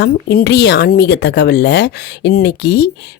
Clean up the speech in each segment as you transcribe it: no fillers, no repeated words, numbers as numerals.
வணக்கம். இன்றைய ஆன்மீக தகவலில் இன்னைக்கு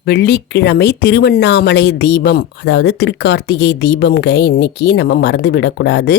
வெள்ளிக்கிழமை திருவண்ணாமலை தீபம், அதாவது திருக்கார்த்திகை தீபம்ங்க. இன்னைக்கு நம்ம மறந்து விடக்கூடாது.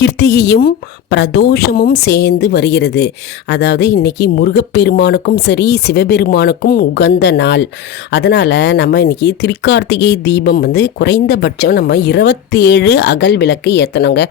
கிருத்திகையும் பிரதோஷமும் சேர்ந்து வருகிறது. அதாவது இன்னைக்கு முருகப்பெருமானுக்கும் சரி சிவபெருமானுக்கும் உகந்த நாள். அதனால் நம்ம இன்னைக்கு திருக்கார்த்திகை தீபம் குறைந்தபட்சம் நம்ம 27 அகல் விளக்கு ஏற்றணுங்க.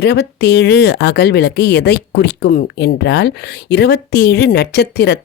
27 அகல் விளக்கு எதை குறிக்கும் என்றால் 27 நட்சத்திரத்தை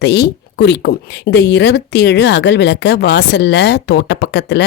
குறிக்கும். இந்த 27 அகல் விளக்க வாசலில், தோட்ட பக்கத்தில்,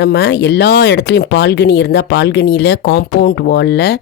நம்ம எல்லா இடத்துலையும் பால்கனி இருந்தால் பால்கனியில், காம்பவுண்ட் வாலில்,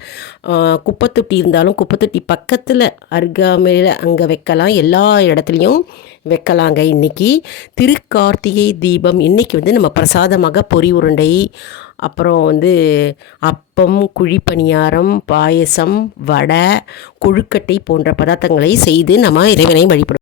குப்பைத்தொட்டி இருந்தாலும் குப்பைத்தொட்டி பக்கத்தில் அருகாமையில் அங்கே வைக்கலாம். எல்லா இடத்துலையும் வைக்கலாங்க. இன்றைக்கி திருக்கார்த்திகை தீபம். இன்றைக்கி நம்ம பிரசாதமாக பொரி உருண்டை, அப்புறம் அப்பம், குழிப்பணியாரம், பாயசம், வடை, கொழுக்கட்டை போன்ற பதார்த்தங்களை செய்து நம்ம இறைவனை வழிபடுவோம்.